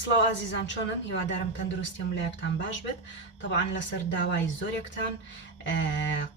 سڵاو ئازیزان چۆنن؟ هیوادارم تەندروستی و لایەکتان باش بێت. طبعاً لەسەر داوای زۆرێکتان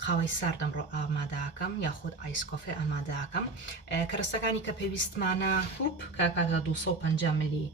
قاوەی سارد ئەمڕۆ ئامادەکەم یاخود ئایسکۆفێ ئامادەکەم. کەرەستەکانی کە پێویستمانە کوب کاکاتە 250 ملی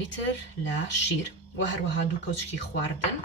لیتر لە شیر و هەروەها دوو کەوچکی خواردن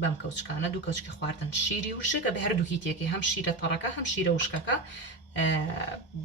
بەم کەوچکانە دوو کەوچکی خواردن شیری وشکە بە هەردووکی تێکی هەم شیرە تەڕەکە هەم شیرە وشکەکە.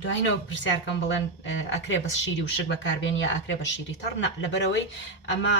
دوایینەوە پرسیارکەم بڵێن ئەکرێ بەس شیری وشک بەکاربێن یا ئەکرێ بە شیری تەڕ لەبەرەوەی ئەمە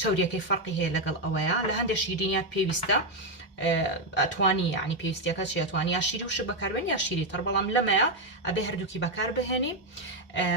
چەوریەکەی فەرقی هەیە لەگەڵ ئەوەیە لە هەندێک شیرینیات پێویستە ئەتوانی یعنی پێویستیەکە چی ئەتوانی یا شیری وشک بەکاربێن یا شیری تەڕ بەڵام لەمەیە ئەبێ هەردووکی بەکار بهێنی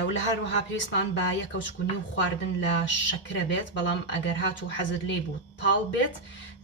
و لە هەروەها پێویستمان بە یەک کەوچکونی و خواردن لە شەکرە بێت بەڵام ئەگەر هاتوو حەزت لێ بوو تاڵ بێت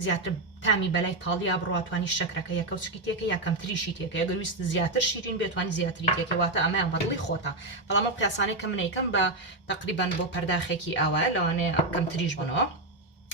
زیاتر تامی بەلای تاڵیا بڕاتوانی شەکرەکە یە کەوچکی تێکە یا کەمتریشی تێکە ئەگەر ویست زیاتر شیرین بێتوانی زیاتری تێکەواتە ئەمەیان بەدڵی خۆتە بەڵام ئەو قیاسانەی کە منەکەم بە تقریبان بۆ پەرداخێکی ئاوایە لەوانەیە کەمتریش بنەوە.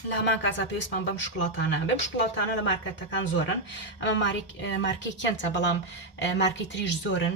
لە هەمان کاتە پێویستمان بەم شکڵاتانە بەم شکڵاتانە لە مارکەتەکان زۆرن ئەمە مارکەی کێنتە بەڵام مارکەی تریش زۆرن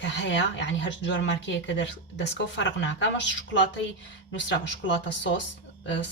کە هەیە یعنی هەر جۆر مارکەیە کە دەستکە و فەرق ناکە ئەمە شکڵاتەی نووسرا بە شکڵاتە سۆس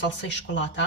سەڵسەی شکڵاتە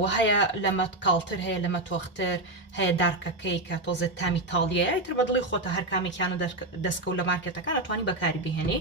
و هەیە لەمە کاڵتر هەیە لەمە تۆختر هەیە دارکەکەی کە تۆزێت تامی تاڵیە تر بەدڵی خۆتە هەر کامێکیان و دەستکە و لە مارکێتەکان ئەتوانی بەکاری بهێنی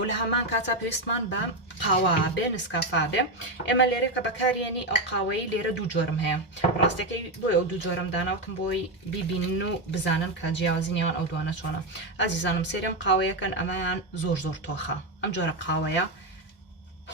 و لە هەمان کاتا پێویستمان بە قاوا بێ نسکافا بێ ئێمە لێرە کە بەکارێنی ئەو قاوەی لێرە دوو جۆرم هەیە ڕاستەکەی بۆی ئەو دوو جۆرم داناوتم بۆی بیبینن و بزانن کە جیاوازی نێوان ئەو دوانە چۆنە. ئازیزانم سێرم قاوەیەکەن ئەمەیان زۆر تۆخە ئەم جۆرە قاوەیە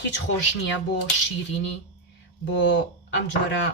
هیچ خۆش نییە بۆ شیرینی بۆ ئەم جۆرە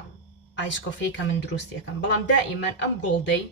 ئایسکۆفەی کە من دروستیەکەم بەڵام دائیمەن ئەم گۆڵدەی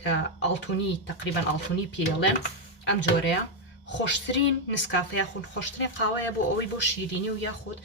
کە ئاڵتونی تقریبان ئاڵتونی پێڵێن ئەم جۆرەیە خۆشترین نسکافەیە خون خۆشترین قاوەیە بۆ ئەوەی بۆ شیرینی و یاخود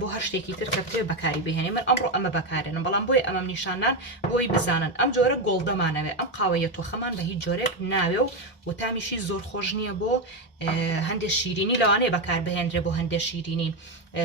بۆ هەر شتێکی تر کە پێ بەکاری بهێنێ من ئەمڕۆ ئەمە بەکارێنم بەڵام بۆی ئەمەم نیشانان بۆی بزانن ئەم جۆرە گۆڵدەمانەوێ ئەم قاوەیە تۆخەمان بە هیچ جۆرێک ناوێ و تامیشی زۆر خۆش نییە بۆ هەندێک شیرینی لەوانەیە بەکار بهێنرێ بۆ هەندێک شیرینی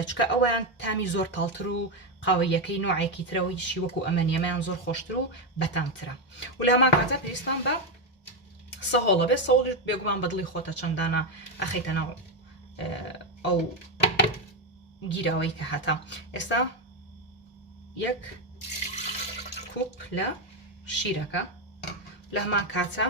چکە ئەویان تامی زۆر تاڵتر و قاوەیەکەی نوعێکی ترەوەی شی وەکو ئەمە نیەمەیان زۆر خۆشتر و بەتامترە و لە هەمان کاتە پێویستمان بە سەهۆڵە بێ سەوڵی بێگومان بەدڵی خۆتە چەندانە ئەخەیتە ناو ئەو گیراوەی کە هەتا ئێستا یەک کوپ لە شیرەکە لە هەمان کاتە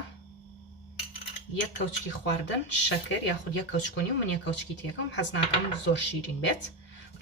یەک کەوچکی خواردن شەکر یاخود یەک کەوچکونی و من یەک کەوچکی تێکەم حەز ناکەم زۆر شیرین بێت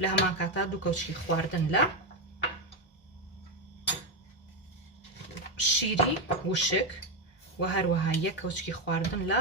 لە هەمان کاتە دوو کەوچکی خواردن لە شیری وشک و هەروەها یەک کەوچکی خواردن لە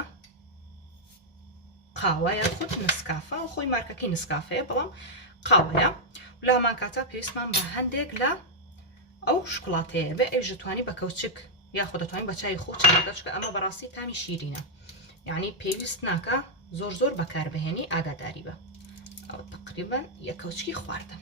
قاوە یاخود نسکافە و خۆی مارکەکەی نسکافەیە بەڵام قاوەیە لە هەمان کاتە پێویستمان بە هەندێک لە ئەو شکڵاتەیە بێ ئەویش دەتوانی بە کەوچک یاخود دەتوانین بە چای خۆ چاکە چکە ئەمە بەڕاستی تامی شیرینە یعنی پێویست ناکە زۆر بەکاربهێنی ئاگاداری بە ئەو تقریبا یەک کەوچکی خواردن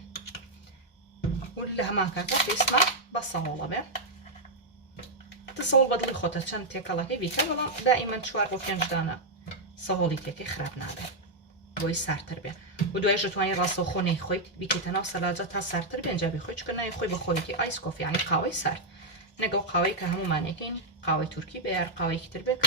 و لە هەمان کاتە پێویستمان بە سەهۆڵە بێ سەوڵ بەدڵی خۆتە چەند تێکەڵەکەی بیکە بەڵام دائیمەن 4 بۆ 5 دانە سەهۆڵی تێکەی خراپ نابێت بۆی سارتر بێ و دوایش دەتوانانی ڕاستەوخۆ نەیخۆیت بیکەیتە ناو سەلاجە تا سارتر بێ ئەنجا بخۆی چکە نایخۆی بە خۆیەکی ئایسکۆفی یعنی قاوەی سارد نەگەڵ قاوەی کە هەمومانەکەین قاوەی تورکی بێ یار قاوەیەکی تر بێت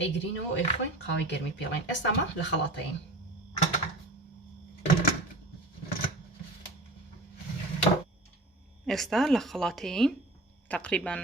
ئەیگرینەوە ئەیخۆین قاوەی گەرمی پێڵین ئێستامە لە خەڵاتەین ئێستا لە خەڵاتەین تقریبان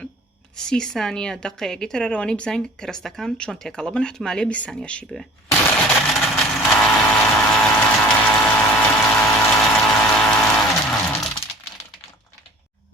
30 ثانیە دقەیەکی تەرەوەی بزانین کەرەستەکان چۆن تێکەڵە بن احتمالێ 20 ثانیەشی بوێ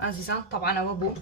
ئازیزان طبعاً ئەوە بوو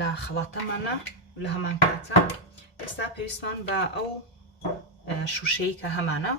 لە خەڵاتەمانە لە هەمان کاتە ئێستا پێویستمان بە ئەو شوشەی کە هەمانە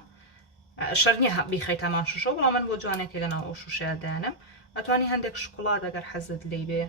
شەرنیە بیخەیتەمان شوشە بەڵام من بۆ جوانێکی لەناو ئەو شوشەیە دایانم ئەتوانی هەندێک شکڵات ئەگەر حەزت لێی بێ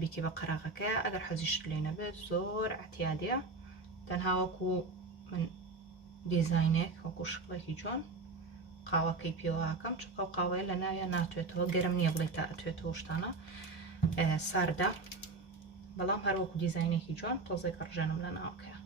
بیکی بە قەراغەکە ئەگەر حەزیشت لێ نەبێت زۆر ئەتیادیە تەنها وەکو من دیزاینێک وەکو شکڵێکی جوان قاوەکەی پێوەکەم چکە و قاوەیە لە ناویە ناتوێتەوە گەرم نییە بڵێت تا ئەتوێتەوە شتانە ساردا بەڵام هەروەکو دیزاینێکی جوان تۆزێک ڕژێنم لە ناوکەیە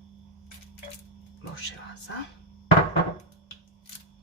بەو شێوازە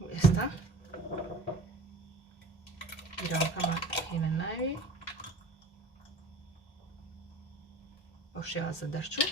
و ئێستا گیراوەکەمان هێنە ناوی بەو شێوازە دەرچوو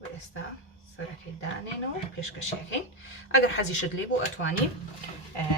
و ئێستا سەرەکەی دانێن و پێشکەشیەکەین ئەگەر حەزیشت لێ بۆ ئەتوانی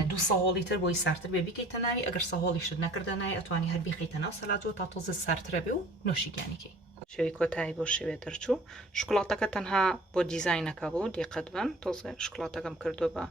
2 سەهۆڵی تر بۆی سارتر بێ بیکەیتە ناوی ئەگەر سەهۆڵیشت نەکردە نای ئەتوانی هەر بیخیتە ناو سەلاجۆ تا تۆزە سارترە بێ و نوۆشیگیانیکەی شێوی کۆتایی بۆ شێوێ دەرچوو شکڵاتەکە تەنها بۆ دیزاینەکە بۆ دیقەت بن تۆزە شکڵاتەکەم کردو بە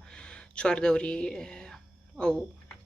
چواردەوری ئەو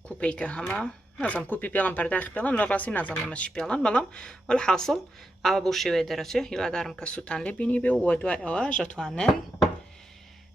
کوپەیکە هەمە نازم کوپی پێڵم پەرداخی پێڵم لە ڕاستی نازم ئەمەشی پێڵم بەڵام وەڵحاصڵ ئاوا بۆ شێوێ دەرەچێت هیوادارم کە سووتان لێ بینی بێ و دوای ئەوە ژەتوانن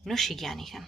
نوۆشیگیانیکەن